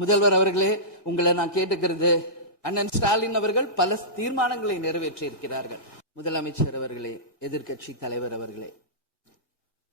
முதல்வர் அவர்களே, உங்களை நான் கேட்டுக்கிறது, அண்ணன் ஸ்டாலின் அவர்கள் பல தீர்மானங்களை நிறைவேற்றி இருக்கிறார்கள். முதலமைச்சர் அவர்களே, எதிர்கட்சி தலைவர் அவர்களே,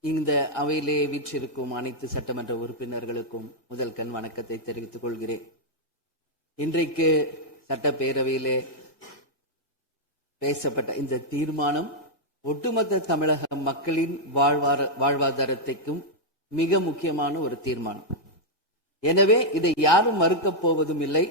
இந்த அவையிலே வீற்றிருக்கும் அனைத்து சட்டமன்ற உறுப்பினர்களுக்கும் முதல் கண் வணக்கத்தை தெரிவித்துக் கொள்கிறேன். இன்றைக்கு சட்டப்பேரவையிலே பேசப்பட்ட இந்த தீர்மானம் ஒட்டுமொத்த தமிழக மக்களின் வாழ்வாதாரத்திற்கும் மிக முக்கியமான ஒரு தீர்மானம். எனவே இதை யாரும் மறுக்கப் போவதும் இல்லை,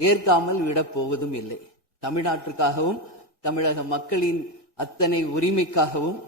ஏற்காமல் விடப் போவதும் இல்லை. தமிழ்நாட்டிற்காகவும் தமிழக மக்களின் அத்தனை உரிமைக்காகவும்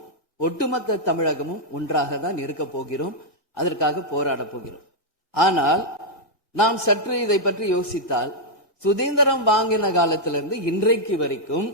ஒட்டுமொத்த தமிழகமும் ஒன்றாக தான் இருக்க போகிறோம், அதற்காக போராட போகிறோம். ஆனால் நாம் சற்று இதை பற்றி யோசித்தால், சுதந்திரம் வாங்கின காலத்திலிருந்து இன்றைக்கு வரைக்கும்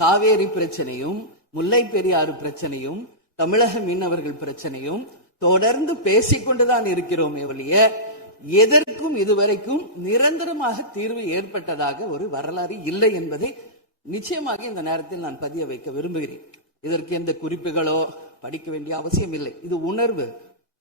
காவேரி பிரச்சனையும் முல்லை பெரியாறு பிரச்சனையும் தமிழக மீனவர்கள் பிரச்சனையும் தொடர்ந்து பேசிக்கொண்டுதான் இருக்கிறோமே ஒழிய எதற்கும் இதுவரைக்கும் நிரந்தரமாக தீர்வு ஏற்பட்டதாக ஒரு வரலாறு இல்லை என்பதை நிச்சயமாக இந்த நேரத்தில் நான் பதிய வைக்க விரும்புகிறேன். இதற்கு எந்த குறிப்புகளோ படிக்க வேண்டிய அவசியம் இல்லை. இது உணர்வு,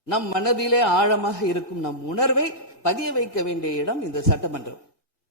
நம் மனதிலே ஆழமாக இருக்கும் நம் உணர்வை பதிய வைக்க வேண்டிய இடம் இந்த சட்டமன்றம்.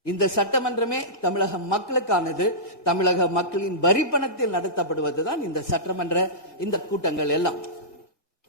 இந்த சட்டமன்றமே தமிழக மக்களுக்கானது. தமிழக மக்களின் வரி பணத்தில் நடத்தப்படுவதுதான் இந்த சட்டமன்ற இந்த கூட்டங்கள் எல்லாம்.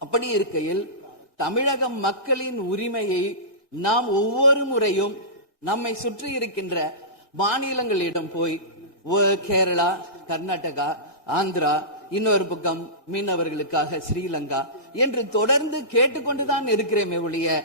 அப்படி இருக்கையில் தமிழக மக்களின் உரிமையை நாம் ஒவ்வொரு முறையும் நம்மை சுற்றி இருக்கின்ற மாநிலங்களிடம் போய் கேரளா, கர்நாடகா, ஆந்திரா, இன்னொரு பக்கம் மீனவர்களுக்காக ஸ்ரீலங்கா என்று தொடர்ந்து கேட்டுக்கொண்டுதான் இருக்கிறேமே ஒழிய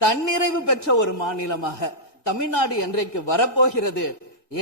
தன்னிறைவு பெற்ற ஒரு மாநிலமாக தமிழ்நாடு என்றைக்கு வரப்போகிறது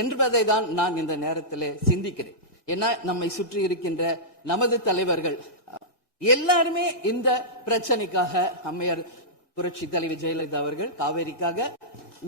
என்பதை தான் நான் இந்த நேரத்தில் சிந்திக்கிறேன். ஏன்னா நம்மை சுற்றி இருக்கின்ற நமது தலைவர்கள் எல்லாருமே இந்த பிரச்சனைக்காக, அம்மையார் புரட்சி தலைவி ஜெயலலிதா அவர்கள் காவேரிக்காக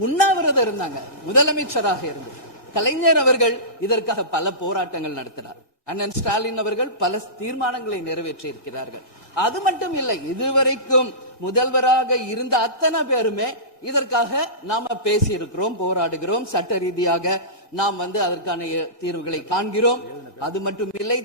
உண்ணாவிரதம் இருந்தாங்க, முதலமைச்சராக இருந்து. கலைஞர் அவர்கள் இதற்காக பல போராட்டங்கள் நடத்தினார். அண்ணன் ஸ்டாலின் அவர்கள் பல தீர்மானங்களை நிறைவேற்றி இருக்கிறார்கள். அது மட்டும் இல்லை, இதுவரைக்கும் முதல்வராக இருந்த அத்தனை பேருமே இதற்காக நாம பேசி இருக்கிறோம், போராடுகிறோம், சட்ட ரீதியாக நாம் அதற்கான தீர்வுகளை காண்கிறோம். அது மட்டும் இல்லை,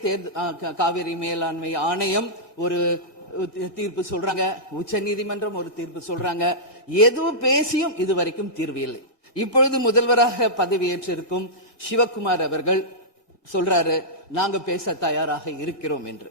காவிரி மேலாண்மை ஆணையம் ஒரு தீர்ப்பு சொல்றாங்க, உச்ச நீதிமன்றம் ஒரு தீர்ப்பு சொல்றாங்க. எதுவும் பேசியும் இதுவரைக்கும் தீர்வு இல்லை. இப்பொழுது முதல்வராக பதவியேற்றிருக்கும் சிவகுமார் அவர்கள் சொல்றாரு, நாங்க பேச தயாராக இருக்கிறோம் என்று.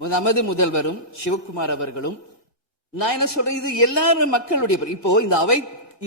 நமது முதல்வரும் சிவகுமார் அவர்களும், நான் என்ன சொல்றேன், இது எல்லாரும் மக்களுடைய, இப்போ இந்த அவை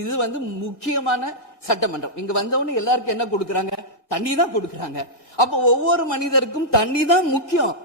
இது முக்கியமான சட்டமன்றம். இங்க வந்தவனு எல்லாருக்கும் என்ன கொடுக்கறாங்க? தண்ணி தான் கொடுக்கறாங்க. அப்போ ஒவ்வொரு மனிதருக்கும் தண்ணி தான் முக்கியம்.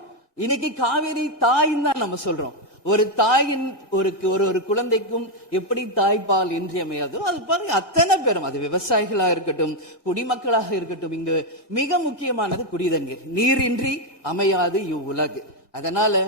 இன்னைக்கு காவேரி தாயின் தான் நம்ம சொல்றோம். ஒரு தாயின் ஒரு குழந்தைக்கும் எப்படி தாய்ப்பால் இன்றியமையாதோ அது பாருங்க, அத்தனை பேரும், அது விவசாயிகளாக இருக்கட்டும், குடிமக்களாக இருக்கட்டும், இங்கு மிக முக்கியமானது குடிதண்ணீர். நீரின்றி அமையாது இவ்வுலகு. அதனால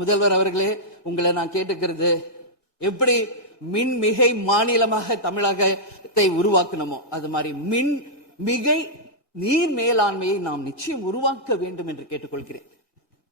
முதல்வர் அவர்களே, உங்களை நான் கேட்டுக்கிறது, எப்படி மின் மிகை மாநிலமாக தமிழகத்தை உருவாக்கணுமோ அது மாதிரி மின் மிகை நீர் மேலாண்மையை நாம் நிச்சயம் உருவாக்க வேண்டும் என்று கேட்டுக்கொள்கிறேன்.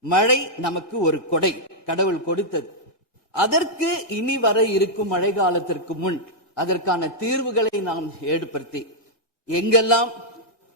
மழை நமக்கு ஒரு கொடை, கடவுள் கொடுத்தது. அதற்கு இனி வர இருக்கும் மழை காலத்திற்கு முன் அதற்கான தீர்வுகளை நாம் ஏற்படுத்தி எங்கெல்லாம்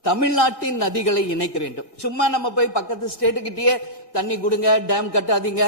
தமிழ்நாட்டின் நதிகளை இணைக்க வேண்டும். சும்மா நம்ம போய் பக்கத்து ஸ்டேட்டுக்கிட்டே தண்ணி கொடுங்க, டேம் கட்டாதீங்க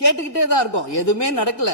கேட்டுக்கிட்டே தான் இருக்கோம், எதுவுமே நடக்கல.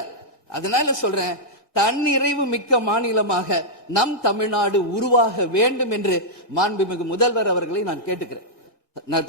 அதனால சொல்றேன், தன்னிறைவு மிக்க மாநிலமாக நம் தமிழ்நாடு உருவாக வேண்டும் என்று மாண்புமிகு முதல்வர் அவர்களை நான் கேட்டுக்கிறேன்.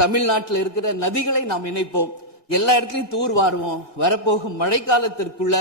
தமிழ்நாட்டில் இருக்கிற நதிகளை நாம் இணைப்போம், எல்லா இடத்துலையும் தூர் வாருவோம். வரப்போகும் மழைக்காலத்திற்குள்ள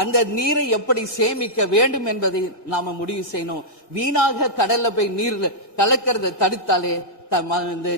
அந்த நீரை எப்படி சேமிக்க வேண்டும் என்பதை நாம முடிவு செய்யணும். வீணாக கடல்ல போய் நீர் கலக்கிறத தடுத்தாலே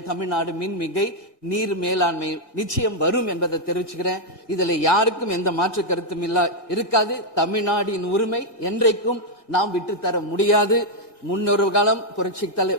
தமிழ்நாடு மின்மிகை நீர் மேலாண்மை நிச்சயம் வரும் என்பதை தெரிவிச்சுக்கிறேன். இதுல யாருக்கும் எந்த மாற்று கருத்தும் இருக்காது. தமிழ்நாட்டின் உரிமை என்றைக்கும் நாம் விட்டுத்தர முடியாது. முன்னொரு காலம்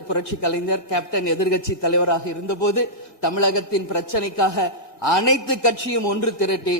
புரட்சி கலைஞர் கேப்டன் எதிர்கட்சி தலைவராக இருந்தபோது தமிழகத்தின் பிரச்சனைக்காக அனைத்து கட்சியும் ஒன்று திரட்டி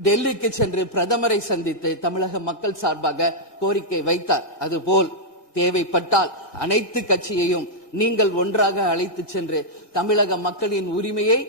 டெல்லிக்கு சென்று பிரதமரை சந்தித்து தமிழக மக்கள் சார்பாக கோரிக்கை வைத்தார். அதுபோல் தேவைப்பட்டால் அனைத்து கட்சியையும் நீங்கள் ஒன்றாக அழைத்து சென்று தமிழக மக்களின் உரிமையை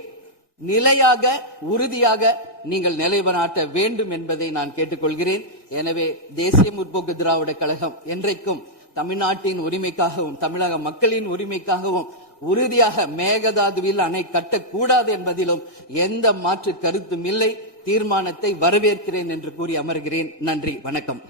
நிலையாக உறுதியாக நீங்கள் நிலைநாட்ட வேண்டும் என்பதை நான் கேட்டுக்கொள்கிறேன். எனவே தேசிய முற்போக்கு திராவிட கழகம் என்றைக்கும் தமிழ்நாட்டின் உரிமைக்காகவும் தமிழக மக்களின் உரிமைக்காகவும் உறுதியாக மேகதாதுவில் அணை கட்டக்கூடாது என்பதிலும் எந்த மாற்று கருத்தும் இல்லை. தீர்மானத்தை வரவேற்கிறேன் என்று கூறி அமர்கிறேன். நன்றி, வணக்கம்.